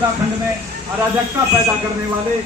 उत्तराखंड में अराजकता पैदा करने वाले,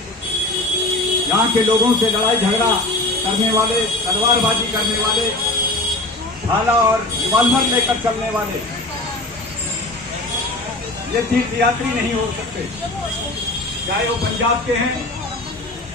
यहाँ के लोगों से लड़ाई झगड़ा करने वाले, तलवारबाजी करने वाले, भाला और रिवॉल्वर लेकर चलने वाले, ये तीर्थयात्री नहीं हो सकते। चाहे वो पंजाब के हैं,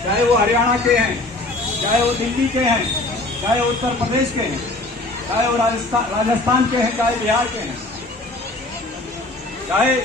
चाहे वो हरियाणा के हैं, चाहे वो दिल्ली के हैं, चाहे वो उत्तर प्रदेश के हैं, चाहे वो राजस्थान के हैं, चाहे बिहार के हैं, चाहे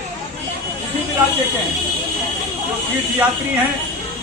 किसी भी राज्य के हैं, जो तीर्थयात्री हैं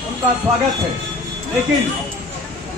उनका स्वागत है। लेकिन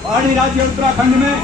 पहाड़ी राज्य उत्तराखंड में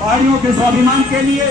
पहाड़ियों के स्वाभिमान के लिए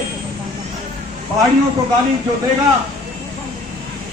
पहाड़ियों को गाली जो देगा,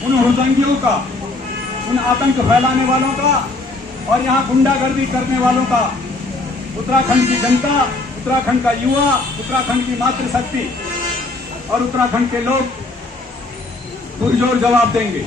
उन हुड़दंगियों का, उन आतंक फैलाने वालों का और यहाँ गुंडागर्दी करने वालों का उत्तराखंड की जनता, उत्तराखंड का युवा, उत्तराखंड की मातृशक्ति और उत्तराखंड के लोग पुरजोर जवाब देंगे।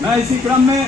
मैं इसी क्रम में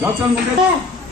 डॉक्टर मुकेश,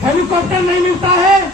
हेलीकॉप्टर नहीं मिलता है,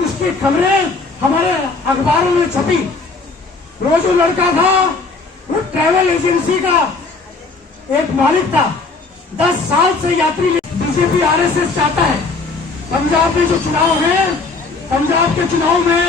उसकी खबरें हमारे अखबारों में छपी। रोज वो लड़का था, वो ट्रैवल एजेंसी का एक मालिक था, 10 साल से यात्री। बीजेपी आरएसएस चाहता है पंजाब में जो चुनाव है, पंजाब के चुनाव में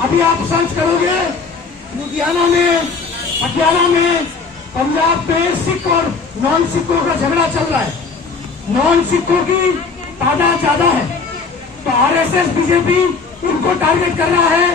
अभी आप सर्च करोगे, लुधियाना में, पटियाला में, पंजाब में सिख और नॉन सिखों का झगड़ा चल रहा है। नॉन सिखों की तादाद ज्यादा है, तो आरएसएस बीजेपी इनको टारगेट कर रहा है।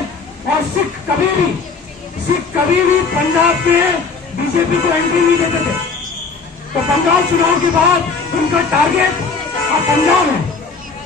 और सिख कभी भी पंजाब में बीजेपी को एंट्री नहीं देते थे, तो बंगाल चुनाव के बाद उनका टारगेट अब पंजाब है।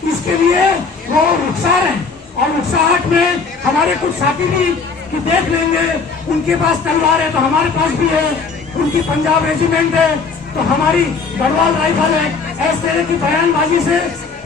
इसके लिए वो रुखसार है, और रुखसाहट में हमारे कुछ साथी भी कि देख लेंगे, उनके पास तलवार है तो हमारे पास भी है, उनकी पंजाब रेजिमेंट है तो हमारी गढ़वाल राइफल है। ऐसे तरह की बयानबाजी से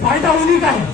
फायदा उन्हीं का है।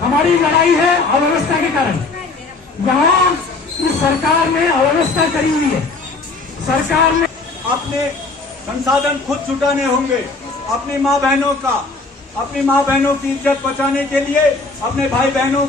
हमारी लड़ाई है अव्यवस्था के कारण। यहाँ इस सरकार ने अव्यवस्था करी हुई है। सरकार ने अपने संसाधन खुद जुटाने होंगे, अपनी माँ बहनों की इज्जत बचाने के लिए, अपने भाई बहनों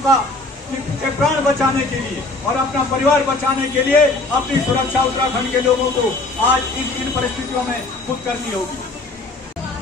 के प्राण बचाने के लिए और अपना परिवार बचाने के लिए अपनी सुरक्षा उत्तराखंड के लोगों को आज इन परिस्थितियों में खुद करनी होगी।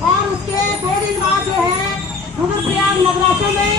और उसके 2 दिन बाद जो है रुद्रप्रयाग नवरात्रों में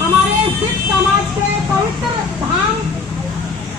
हमारे सिख समाज के पवित्र धाम,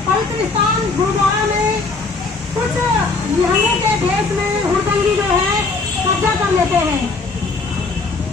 पवित्र स्थान गुरुद्वारा में कुछ निहंगों के भेष में हुड़दंगी जो है कब्जा कर लेते हैं।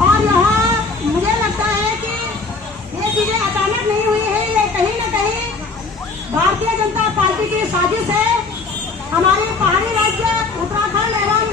और यहाँ मुझे लगता है कि ये चीजें अचानक नहीं हुई है, ये कहीं न कहीं भारतीय जनता पार्टी की साजिश है। हमारे पहाड़ी राज्य उत्तराखंड एवं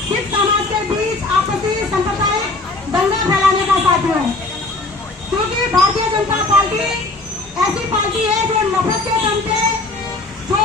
सिख समाज के बीच आपसी सांप्रदायिक दंगा फैलाने का साधन है, क्योंकि भारतीय जनता पार्टी ऐसी पार्टी है जो नफरत के दम पे, जो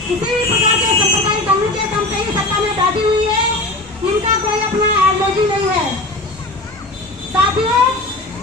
किसी भी प्रकार के सांप्रदायिक दंगों के दम पे ही सत्ता में बैठी हुई है। इनका कोई अपना आइडियोलॉजी नहीं है। साथियों,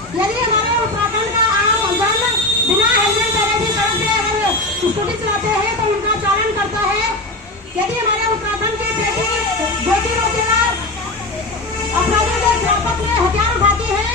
यदि हमारे उत्तराखंड का आम जन बिना हेलमेट पहने भी सड़क पे अगर स्कूटी चलाते हैं तो उनका चालन करता है। यदि हमारे उत्तराखंड की बेटी ज्योति रौतेला अपराधियों के खिलाफ में हथियार उठाती है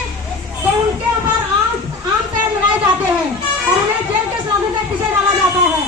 तो उनके ऊपर आम पेड़ लगाए जाते हैं और उन्हें जेल के सलाखों के पीछे डाला जाता है।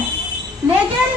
लेकिन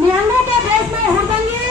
निहंगों के भेष में हुड़दंगी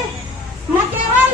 न केवल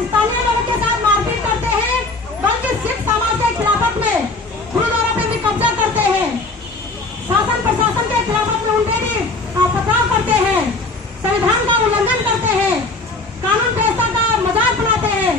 स्थानीय लोगों के साथ मारपीट करते हैं, बल्कि सिख समाज के खिलाफत में गुरुद्वारा पे भी कब्जा करते हैं। शासन प्रशासन के खिलाफत में उनके भी पथराव करते हैं, संविधान का उल्लंघन करते हैं, कानून व्यवस्था का मजाक बनाते हैं।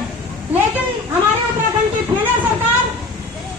लेकिन हमारे उत्तराखंड की फेडरल सरकार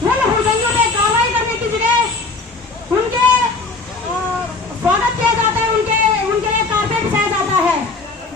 उन हुड़दंगियों पे कार्रवाई करने की जगह उनके स्वागत किया जाता है, उनके लिए कारपेट बिछाया जाता है।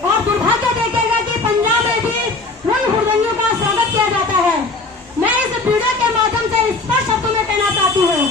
और दुर्भाग्य देखेगा कि पंजाब में भी उन हुड़दंगियों का स्वागत किया जाता है। मैं इस वीडियो के माध्यम से स्पष्ट शब्दों में कहना चाहती हूँ,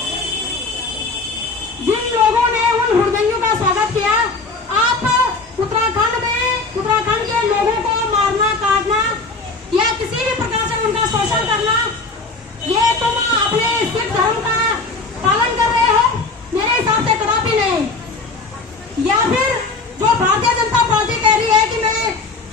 जिन लोगों ने उन हुड़दंगियों का स्वागत किया, आप उत्तराखंड के लोगों को मारना, काटना या किसी भी प्रकार से उनका शोषण करना, ये तुम अपने सिख धर्म का पालन कर रहे हो? मेरे हिसाब से कदापि नहीं। या फिर जो भारतीय जनता पार्टी कह रही है कि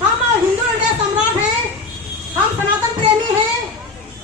हम हिंदू हृदय सम्राट हैं, हम सनातन प्रेमी हैं,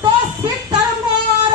तो सिख धर्म को और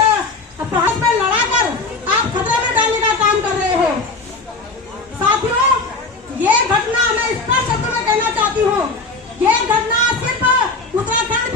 अपराध में लड़ाकर आप खतरे में डालने का काम कर रहे हो। साथियों, ये घटना मैं स्पष्ट शब्दों में कहना चाहती हूँ, ये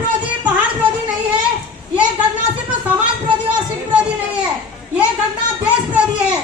विरोधी, पहाड़ विरोधी नहीं है। ये घटना सिर्फ समाज विरोधी और सिख विरोधी नहीं है, ये घटना देश विरोधी है।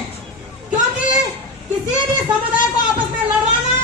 क्योंकि किसी भी समुदाय को आपस में लड़वाना,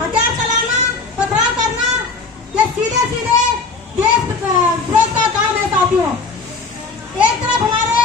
हथियार चलाना, पथराव करना, ये सीधे सीधे देश विरोध का काम है साथियों। एक तरफ हमारे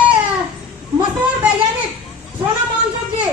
मशहूर वैज्ञानिक सोना मानसून जी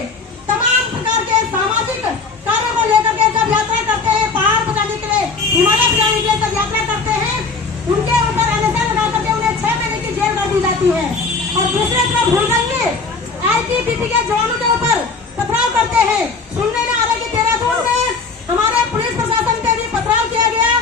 तमाम प्रकार के सामाजिक कार्यों को लेकर के जब यात्रा करते हैं, पहाड़ बचाने के लिए, हिमालय बचाने के लिए जब यात्रा करते हैं, उनके ऊपर NSA लगा करके उन्हें 6 महीने की जेल कर दी जाती है। और दूसरे तरफ हुड़दंगे ITBP के जवानों के ऊपर पथराव करते हैं। सुनने में आ रहा है कि देहरादून में हमारे पुलिस प्रशासन पे भी पथराव किया गया,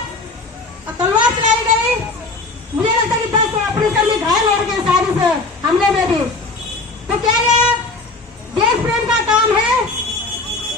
तलवार चलाई गई। मुझे लगता है कि 10 पुलिसकर्मी घायल हो गए शायद इस हमले में भी। तो क्या ये देश प्रेम का काम है?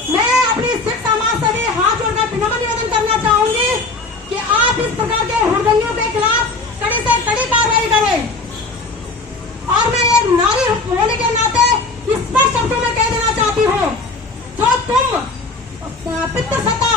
मैं अपनी सिख समाज से भी हाथ जोड़कर विनम्र निवेदन करना चाहूंगी कि आप इस प्रकार के हुड़दंगियों के खिलाफ कड़ी से कड़ी कार्रवाई करें। और मैं एक नारी होने के नाते स्पष्ट शब्दों में कह देना चाहती हूँ, जो तुम पितृसत्ता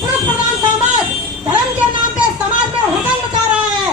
पुरुष प्रधान समाज धर्म के नाम पे समाज में हुड़दंग मचा रहा है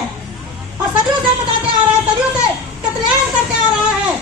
और सदियों से मचाते आ रहा है, सदियों से कत्लेआम करते आ रहा है।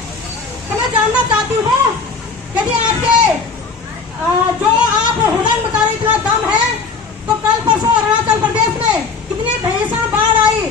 तो मैं जानना चाहती हूँ, यदि आपके जो आप हुड़दंग मचा रहे इतना दम है, तो कल परसों अरुणाचल प्रदेश में कितनी भीषण बाढ़ आई,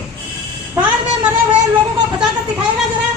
बाढ़ में मरे हुए लोगों को बचाकर दिखाएगा जरा।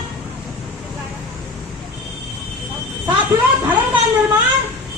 साथियों, धर्म का निर्माण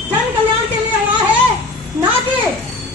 जन कल्याण के लिए हुआ है, ना कि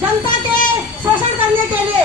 जनता के शोषण करने के लिए।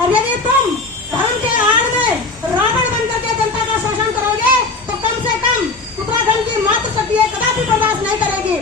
और यदि तुम धर्म के आड़ में रावण बनकर के जनता का शोषण करोगे, तो कम से कम उत्तराखंड की मातृशक्ति कदापि बर्दाश्त नहीं करेगी।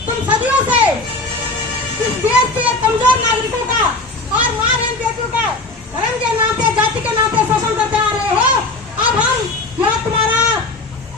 तुम सदियों से इस देश के कमजोर नागरिकों का और मां बहन बेटियों का धर्म के नाम पे, जाति के नाम पे शोषण करते आ रहे हो। अब हम यहाँ तुम्हारा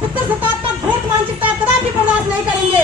पितृसत्तात्मक भूत मानसिकता कदापि बर्दाश्त नहीं करेंगे।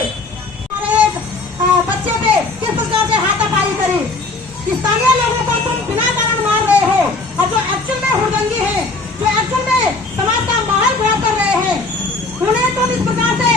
हमारे बच्चे पे किस प्रकार से हाथापाई करी, स्थानीय लोगों को तुम बिना कारण मार रहे हो, और जो एक्चुअल में हुड़दंगी है, जो एक्चुअल में समाज का माहौल खराब कर रहे हैं, उन्हें तुम इस प्रकार से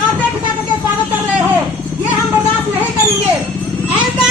कारपेट बिछा करके स्वागत कर रहे हो, ये हम बर्दाश्त नहीं करेंगे। ऐसा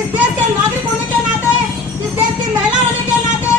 इस देश के नागरिक होने के नाते, इस देश की महिला होने के नाते,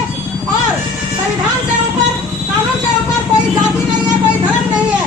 और संविधान से ऊपर, कानून से ऊपर कोई जाति नहीं है, कोई धर्म नहीं है।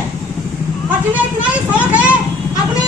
और जिन्हें इतना ही शौक है अपने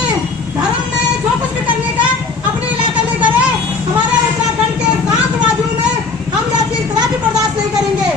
धर्म में जो कुछ भी करने का, अपने इलाके में करे, हमारे उत्तराखंड के शांत वादियों में हम जाति कदापि बर्दाश्त नहीं करेंगे।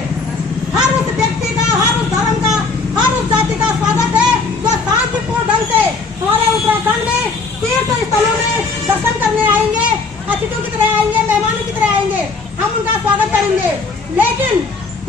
हर उस व्यक्ति का, हर उस धर्म का, हर उस जाति का स्वागत है जो शांतिपूर्ण ढंग से हमारे उत्तराखंड में तीर्थ स्थलों में दर्शन करने आएंगे, अतिथियों की तरह आएंगे, मेहमानों की तरह आएंगे, हम उनका स्वागत करेंगे। लेकिन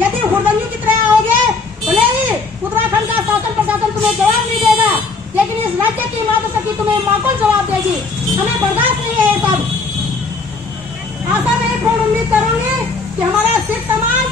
यदि हुड़दंगियों की तरह आओगे, भले ही उत्तराखंड का शासन प्रशासन तुम्हें जवाब नहीं देगा, लेकिन इस राज्य की मातृशक्ति तुम्हें माकूल जवाब देगी। हमें बर्दाश्त नहीं है ये सब। आशा में पूर्ण उम्मीद करूंगी कि हमारा सिख समाज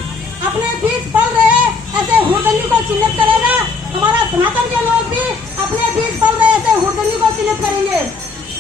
अपने बीच पल रहे ऐसे हुड़दंगी को चिन्हित करेगा, हमारा सनातन के लोग भी अपने बीच पल रहे ऐसे हुड़दंगी को चिन्हित करेंगे।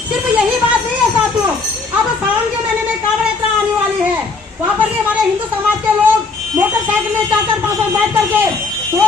सिर्फ यही बात नहीं है साथियों, अब सावन के महीने में कांवड़ यात्रा आने वाली है, वहाँ पर भी हमारे हिंदू समाज के लोग मोटरसाइकिल में 4-4-5 बैठ करके वो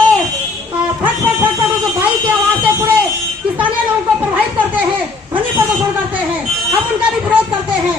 फट उस बाइक की आवाज से पूरे स्थानीय लोगों को प्रभावित करते हैं, ध्वनि प्रदर्शन करते हैं, हम उनका भी विरोध करते हैं।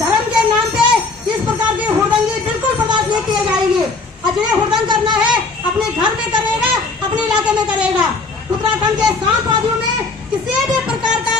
धर्म के नाम पे इस प्रकार की हुड़दंगी बिल्कुल बर्दाश्त नहीं की जाएगी। और जिन्हें हुड़दंग करना है अपने घर में करेगा, अपने इलाके में करेगा। उत्तराखंड के शांत वादियों में किसी भी प्रकार का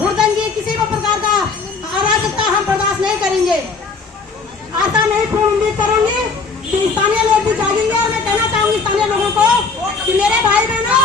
हुड़दंगी, किसी भी प्रकार का अराजकता हम बर्दाश्त नहीं करेंगे। आशा नहीं, पूर्ण उम्मीद करूंगी कि स्थानीय लोग भी जागेंगे। और मैं कहना चाहूंगी स्थानीय लोगों को कि मेरे भाई बहनों,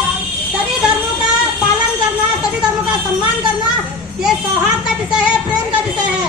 सभी धर्मों का पालन करना, सभी धर्मों का सम्मान करना, ये सौहार्द का विषय है, प्रेम का विषय है।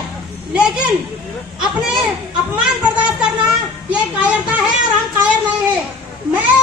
लेकिन अपने अपमान बर्दाश्त करना ये कायरता है, और हम कायर नहीं है। मैं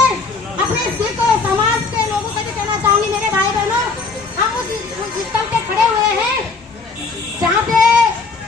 अपने सिख समाज के लोगों से भी कहना चाहूंगी, मेरे भाई बहनों, हम उस स्थल पे खड़े हुए हैं जहाँ पे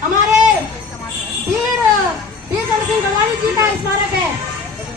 हमारे वीर चंद्र सिंह गढ़वाली जी का स्मारक है,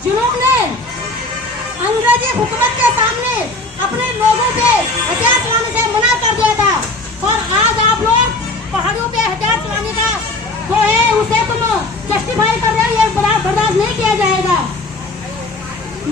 जिन्होंने अंग्रेजी हुकूमत के सामने अपने लोगों पे हथियार चलाने से मना कर दिया था। और आज आप लोग पहाड़ियों पे हथियार चलाने का जो है उसे तुम जस्टिफाई कर रहे हो, ये बर्दाश्त नहीं किया जाएगा।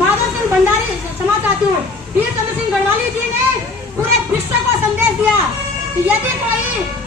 माधव सिंह भंडारी क्षमा चाहती हूँ, वीर चंद्र सिंह गढ़वाली जी ने पूरे विश्व को संदेश दिया कि यदि कोई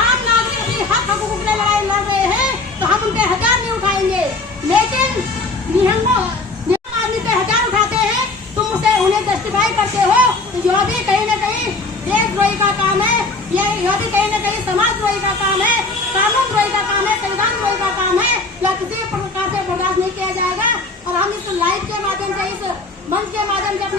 आम नागरिक अपनी हक हकूक के लिए लड़ाई लड़ रहे हैं तो हम उनके हथियार नहीं उठाएंगे।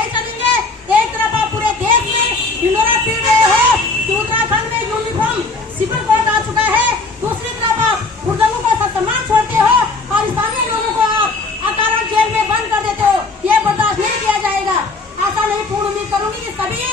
नहीं चलेंगे। एक तरफ आप पूरे देश में ढिंडोरा पीट रहे हो कि उत्तराखंड में यूनिफॉर्म सिविल कोड आ चुका है, दूसरी तरफ आप बुजुर्गों को सम्मान छोड़ते हो और स्थानीय लोगों को आप अकारण जेल में बंद कर देते हो। ये बर्दाश्त नहीं किया जाएगा। आशा नहीं पूर्ण उम्मीद करूंगी कि सभी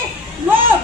लोग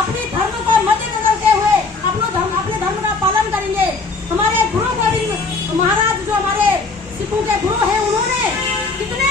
अपनी धर्म को मद्देनजर रखते हुए अपने धर्म का पालन करेंगे। हमारे गुरु गोविंद महाराज जो हमारे सिखों के गुरु हैं, उन्होंने कितने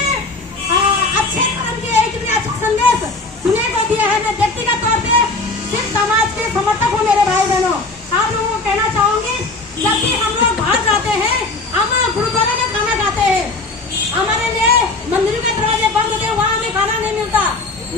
अच्छे काम किए हैं, कितने अच्छे संदेश दुनिया को दिए हैं। मैं व्यक्तिगत तौर पे सिख समाज के समर्थक हूँ। मेरे भाई बहनों, आप लोगों को कहना चाहूंगी, जब भी हम लोग बाहर जाते हैं, हम गुरुद्वारा में खाना खाते हैं। हमारे लिए मंदिरों के दरवाजे बंद होते हैं, वहाँ हमें खाना नहीं मिलता,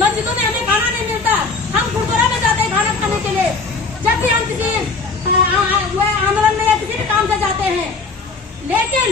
मस्जिदों में हमें खाना नहीं मिलता। हम गुरुद्वारा में जाते हैं खाना खाने के लिए। जब भी हम किसी आंदोलन में या किसी भी काम से जाते हैं, लेकिन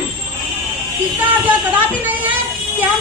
इसका जो कदापि नहीं है कि हम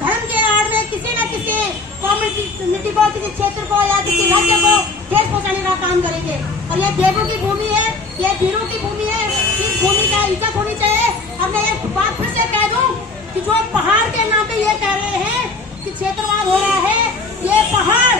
धर्म के आड़ में किसी न किसी कम्युनिटी को, किसी क्षेत्र को या किसी राज्य को ठेस पहुंचाने का काम करेंगे। और ये देवों की भूमि है, ये वीरों की भूमि है, इस भूमि का इज्जत होनी चाहिए। अब मैं एक बात फिर से कह दूं कि जो पहाड़ के नाम पे ये कह रहे हैं कि क्षेत्रवाद हो रहा है, ये पहाड़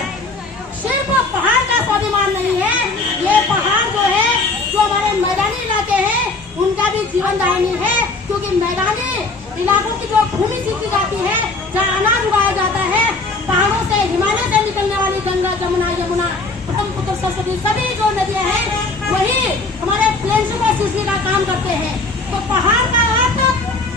सिर्फ पहाड़ का स्वाभिमान नहीं है, ये पहाड़ जो है, जो हमारे मैदानी इलाके हैं, उनका भी जीवनदायिनी है। क्योंकि मैदानी इलाकों की जो भूमि सींची जाती है, जहाँ अनाज उगाया जाता है, पहाड़ों से, हिमालय से निकलने वाली गंगा, जमुना, यमुना, ब्रह्मपुत्र, सरस्वती, सभी जो नदियाँ हैं, वही हमारे प्लेन्स को सींचने का काम करते हैं। तो पहाड़ का अर्थ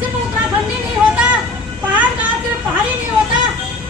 सिर्फ उत्तराखंडी नहीं होता, पहाड़ का अर्थ सिर्फ पहाड़ी नहीं होता,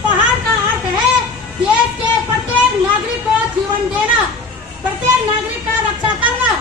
पहाड़ का अर्थ है देश के प्रत्येक नागरिक को जीवन देना, प्रत्येक नागरिक का रक्षा करना।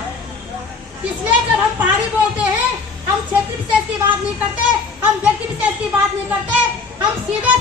इसलिए जब हम पहाड़ी बोलते हैं, हम क्षेत्र विशेष की बात नहीं करते, हम व्यक्ति विशेष की बात नहीं करते, हम सीधे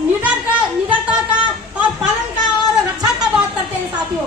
निडरता का और पालन का और रक्षा का बात करते हैं साथियों।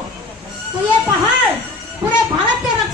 तो ये पहाड़ पूरे भारत के रक्षा